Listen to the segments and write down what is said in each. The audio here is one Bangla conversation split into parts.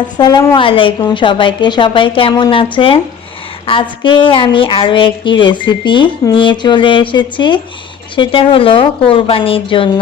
আসসালামু আলাইকুম সবাইকে। সবাই কেমন আছেন? আজকে আমি আরও একটি রেসিপি নিয়ে চলে এসেছি। সেটা হলো কোরবানির জন্য।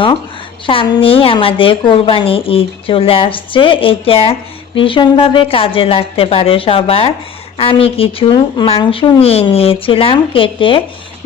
সামনেই আমাদের কোরবানি ঈদ চলে আসছে। এটা ভীষণভাবে কাজে লাগতে পারে সবার। আমি কিছু মাংস নিয়ে নিয়েছিলাম কেটে।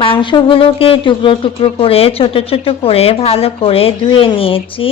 মাংসগুলোকে টুকরো টুকরো করে ছোট ছোট করে ভালো করে ধুয়ে নিয়েছি।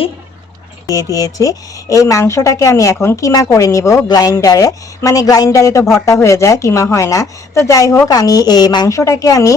দিয়ে দিয়েছি। এই মাংসটাকে আমি এখন কিমা করে নিব গ্রাইন্ডারে। মানে গ্রাইন্ডারে তো ভর্তা হয়ে যায়, কিমা হয় না। তো যাই হোক, আমি এই মাংসটাকে আমি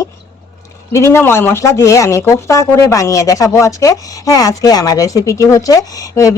বিভিন্ন ময় মশলা দিয়ে আমি কোফতা করে বানিয়ে দেখাবো আজকে। হ্যাঁ, আজকে আমার রেসিপিটি হচ্ছে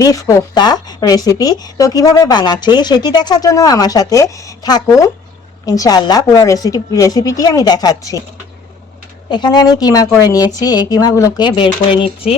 বিফ কোফতা রেসিপি। তো কিভাবে বানাচ্ছি সেটি দেখার জন্য আমার সাথে থাকুন। ইনশাআল্লাহ পুরো রেসিপিটি আমি দেখাচ্ছি। এখানে আমি কিমা করে নিয়েছি। এই কিমাগুলোকে বের করে নিচ্ছি।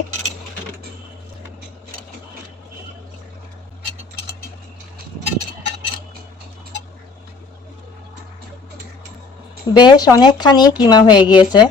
বেশ অনেকখানি কিমা হয়ে গিয়েছে,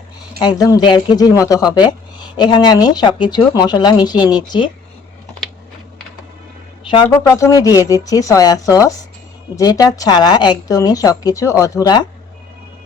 একদম 1.5 কেজির মতো হবে। এখানে আমি সব কিছু মশলা মিশিয়ে নিচ্ছি। সর্বপ্রথমে দিয়ে দিচ্ছি সয়া সস, যেটা ছাড়া একদমই সব কিছু অধুরা।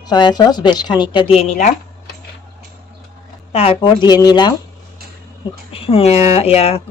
সয়া সস বেশ খানিকটা দিয়ে নিলাম। তারপর দিয়ে নিলাম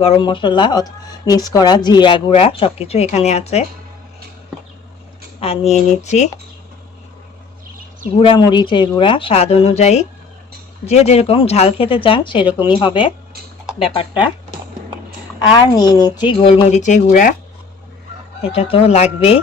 গরম মশলা, মিক্স করা জিরা গুঁড়া, সব কিছু এখানে আছে। আর নিয়ে নিচ্ছি গুঁড়া মরিচের গুঁড়া, স্বাদ অনুযায়ী। যে যেরকম ঝাল খেতে চান সেরকমই হবে ব্যাপারটা। আর নিয়ে নিচ্ছি গোলমরিচের গুঁড়া, এটা তো লাগবেই।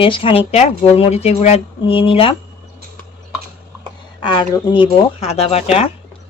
বেশ খানিকটা গোলমরিচের গুঁড়া নিয়ে নিলাম। আর নিব আদা বাটা,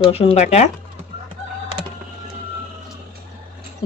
রসুন বাটা।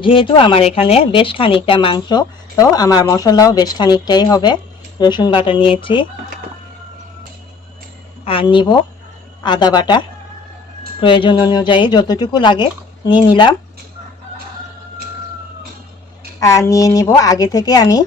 যেহেতু আমার এখানে বেশ খানিকটা মাংস, তো আমার মশলাও বেশ খানিকটাই হবে। রসুন বাটা নিয়েছি। আর নিব আদা বাটা, প্রয়োজন অনুযায়ী যতটুকু লাগে নিয়ে নিলাম। আর নিয়ে নিব আগে থেকে আমি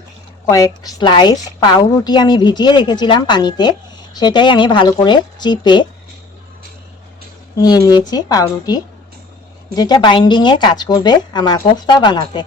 কয়েক স্লাইস পাউরুটি আমি ভিজিয়ে রেখেছিলাম পানিতে, সেটাই আমি ভালো করে চিপে নিয়ে নিয়েছি। পাউরুটি যেটা বাইন্ডিংয়ে কাজ করবে আমার কোফতা বানাতে।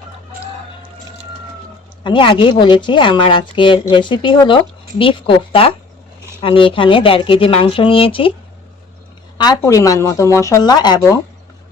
আমি আগেই বলেছি আমার আজকের রেসিপি হলো বিফ কোফতা। আমি এখানে 1.5 কেজি মাংস নিয়েছি। আর পরিমাণ মতো মশলা এবং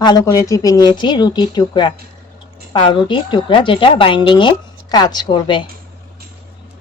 ভালো করে চিপে নিয়েছি রুটির টুকরা, পাউরুটির টুকরা, যেটা বাইন্ডিংয়ে কাজ করবে।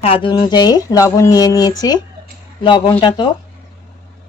স্বাদ অনুযায়ী লবণ নিয়ে নিয়েছি। লবণটা তো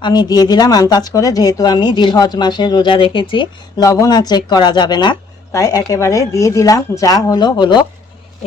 আমি দিয়ে দিলাম আন্দাজ করে, যেহেতু আমি জিলহজ মাসে রোজা রেখেছি, লবণ আর চেক করা যাবে না, তাই একেবারে দিয়ে দিলাম। যা হলো হলো।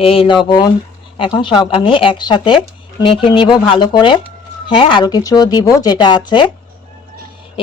এই লবণ এখন সব আমি একসাথে মেখে নিব ভালো করে। হ্যাঁ, আরও কিছু দিব, যেটা আছে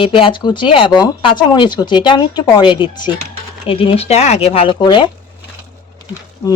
এই পেঁয়াজ কুচি এবং কাঁচামরিচ কুচি, এটা আমি একটু পরে দিচ্ছি। এই জিনিসটা আগে ভালো করে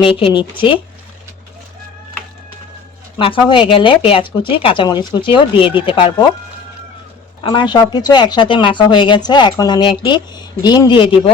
মেখে নিচ্ছি। মাখা হয়ে গেলে পেঁয়াজ কুচি, কাঁচামরিচ কুচিও দিয়ে দিতে পারবো। আমার সব কিছু একসাথে মাখা হয়ে গেছে। এখন আমি একটি ডিম দিয়ে দিব।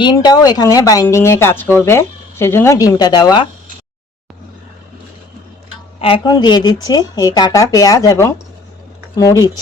ডিমটাও এখানে বাইন্ডিংয়ে কাজ করবে, সেজন্য ডিমটা দেওয়া। এখন দিয়ে দিচ্ছি এই কাটা পেঁয়াজ এবং মরিচ,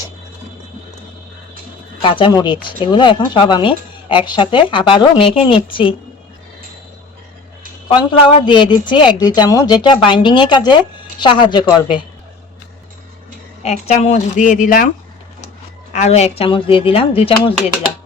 কাঁচা মরিচ, এগুলো এখন সব আমি একসাথে আবারও মেখে নিচ্ছি। কর্নফ্লাওয়ার দিয়ে দিচ্ছি 1-2 চামচ, যেটা বাইন্ডিংয়ের কাজে সাহায্য করবে। 1 চামচ দিয়ে দিলাম, আরও 1 চামচ দিয়ে দিলাম, 2 চামচ দিয়ে দিলাম।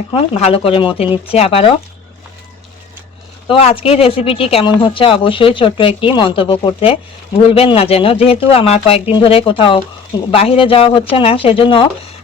এখন ভালো করে মথে নিচ্ছি আবারও। তো আজকের রেসিপিটি কেমন হচ্ছে অবশ্যই ছোট্ট একটি মন্তব্য করতে ভুলবেন না যেন। যেহেতু আমার কয়েকদিন ধরে কোথাও বাহিরে যাওয়া হচ্ছে না, সেজন্য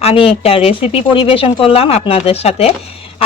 আমি একটা রেসিপি পরিবেশন করলাম আপনাদের সাথে।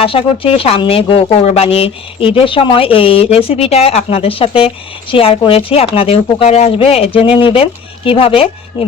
আশা করছি সামনে কোরবানির ঈদের সময় এই রেসিপিটা আপনাদের সাথে শেয়ার করেছি, আপনাদের উপকারে আসবে। জেনে নেবেন কিভাবে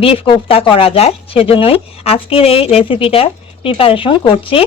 বিফ কোফতা করা যায়, সেজন্যই আজকের এই রেসিপিটা প্রিপারেশন করছি।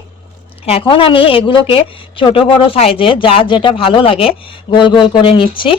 এখন আমি এগুলোকে ছোট বড় সাইজে যার যেটা ভালো লাগে গোল গোল করে নিচ্ছি।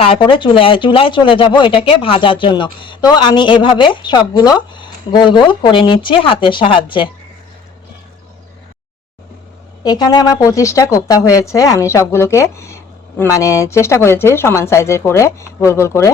তারপরে চুলায় চলে যাব এটাকে ভাজার জন্য। তো আমি এভাবে সবগুলো গোল গোল করে নিচ্ছি হাতের সাহায্যে। এখানে আমার 25টা কোফতা হয়েছে। আমি সবগুলোকে চেষ্টা করেছি সমান সাইজের করে গোল গোল করে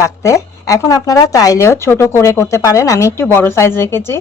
রাখতে। এখন আপনারা চাইলেও ছোট করে করতে পারেন, আমি একটু বড় সাইজ রেখেছি।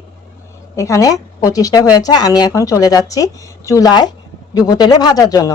এখানে 25টা হয়েছে। আমি এখন চলে যাচ্ছি চুলায় ডুবো তেলে ভাজার জন্য।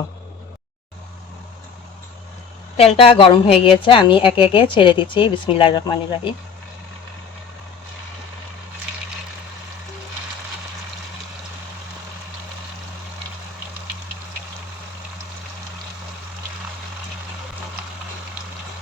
তেলটা গরম হয়ে গিয়েছে, আমি একে একে ছেড়ে দিচ্ছি। বিসমিল্লাহির রহমানির রহিম।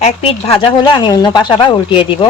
এক পিঠ ভাজা হলে আমি অন্য পাশ আবার উল্টিয়ে দিব।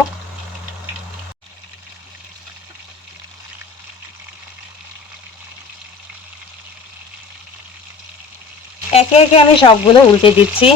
একে একে আমি সবগুলো উল্টে দিচ্ছি।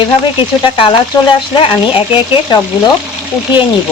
এভাবে কিছুটা কালার চলে আসলে আমি একে একে সবগুলো উঠিয়ে নিব।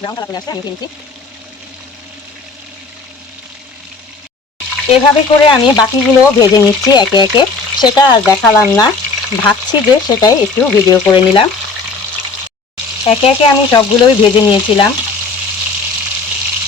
ব্রাউন কালার চলে আসলে আমি উঠিয়ে নিচ্ছি। এভাবে করে আমি বাকিগুলো ভেজে নিচ্ছি একে একে। সেটা আর দেখালাম না, ভাজছি যে সেটাই একটু ভিডিও করে নিলাম। একে একে আমি সবগুলোই ভেজে নিয়েছিলাম,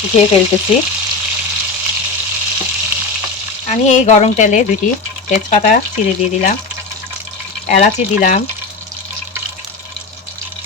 উঠিয়ে ফেলতেছি। আমি এই গরম তেলে 2টি তেজপাতা ছিঁড়ে দিয়ে দিলাম, এলাচি দিলাম,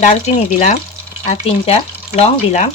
দারুচিনি দিলাম আর 3টা লং দিলাম।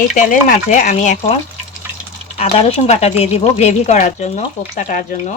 এই তেলের মাঝে আমি এখন আদা রসুন বাটা দিয়ে দিব গ্রেভি করার জন্য, কোফতাটার জন্য।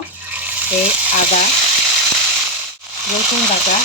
এই আদা রসুন বাটা,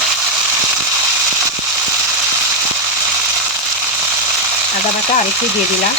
আদা বাটা আরেকটু দিয়ে দিলাম।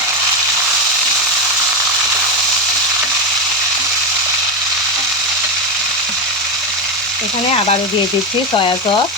এখানে আবারও দিয়ে দিচ্ছি সয়া সস,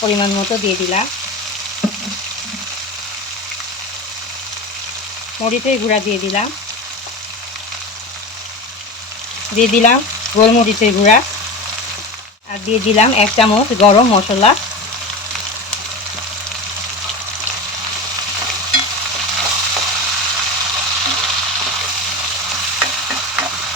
পরিমাণ মতো দিয়ে দিলাম। মরিচের গুঁড়া দিয়ে দিলাম, দিয়ে দিলাম গোলমরিচের গুঁড়া, আর দিয়ে দিলাম 1 চামচ গরম মশলা।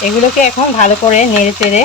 এগুলোকে এখন ভালো করে নেড়ে চেড়ে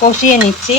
কষিয়ে নিচ্ছি।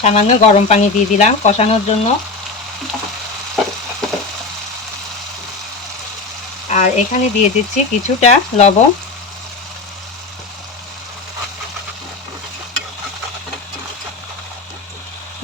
সামান্য গরম পানি দিয়ে দিলাম কষানোর জন্য। আর এখানে দিয়ে দিচ্ছি কিছুটা লবণ।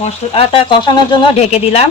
মশলাটা কষানোর জন্য ঢেকে দিলাম।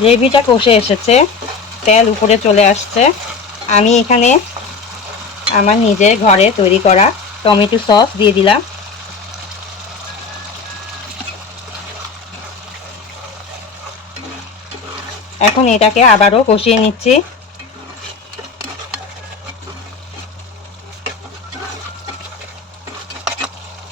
গ্রেভিটা কষে এসেছে, তেল উপরে চলে আসছে। আমি এখানে আমার নিজের ঘরে তৈরি করা টমেটো সস দিয়ে দিলাম। এখন এটাকে আবারও কষিয়ে নিচ্ছি।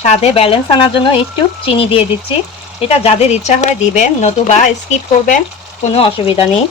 স্বাদে ব্যালেন্স আনার জন্য একটু চিনি দিয়ে দিচ্ছি। এটা যাদের ইচ্ছা হয় দিবেন, নতুবা স্কিপ করবেন, কোনো অসুবিধা নেই।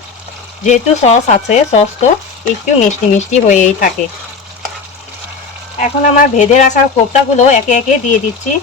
যেহেতু সস আছে, সস তো একটু মিষ্টি মিষ্টি হয়েই থাকে। এখন আমার ভেজে রাখা কোফতাগুলো একে একে দিয়ে দিচ্ছি।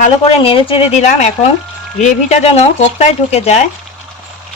ভালো করে নেড়ে চেড়ে দিলাম। এখন গ্রেভিটা যেন কোফতায় ঢুকে যায়,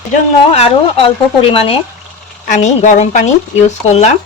এজন্য আরও অল্প পরিমাণে আমি গরম পানি ইউজ করলাম।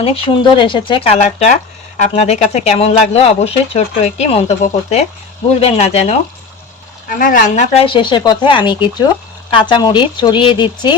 অনেক সুন্দর এসেছে কালারটা। আপনাদের কাছে কেমন লাগলো অবশ্যই ছোট্ট একটি মন্তব্য করতে ভুলবেন না যেন। আমার রান্না প্রায় শেষের পথে, আমি কিছু কাঁচামরিচ ছড়িয়ে দিচ্ছি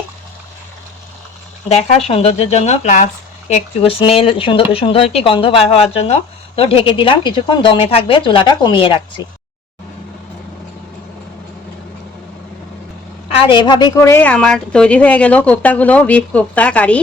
দেখার সৌন্দর্যের জন্য, প্লাস একটু স্মেল সুন্দর একটি গন্ধ বার হওয়ার জন্য। তো ঢেকে দিলাম, কিছুক্ষণ দমে থাকবে, চুলাটা কমিয়ে রাখছি। আর এভাবে করে আমার তৈরি হয়ে গেল কোফতাগুলো, বিফ কোফতা কারি।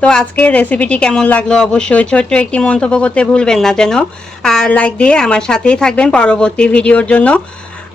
তো আজকের রেসিপিটি কেমন লাগলো অবশ্যই ছোট্ট একটি মন্তব্য করতে ভুলবেন না যেন। আর লাইক দিয়ে আমার সাথেই থাকবেন পরবর্তী ভিডিওর জন্য।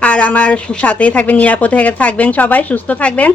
আর আমার সাথেই থাকবেন, নিরাপদে থাকবেন, সবাই সুস্থ থাকবেন।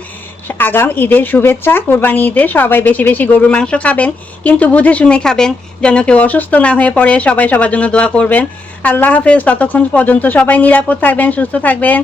আগাম ঈদের শুভেচ্ছা। কোরবানি ঈদে সবাই বেশি বেশি গরুর মাংস খাবেন, কিন্তু বুঝে শুনে খাবেন, যেন কেউ অসুস্থ না হয়ে পড়ে। সবাই সবার জন্য দোয়া করবেন। আল্লাহ হাফেজ। ততক্ষণ পর্যন্ত সবাই নিরাপদ থাকবেন, সুস্থ থাকবেন।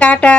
টাটা।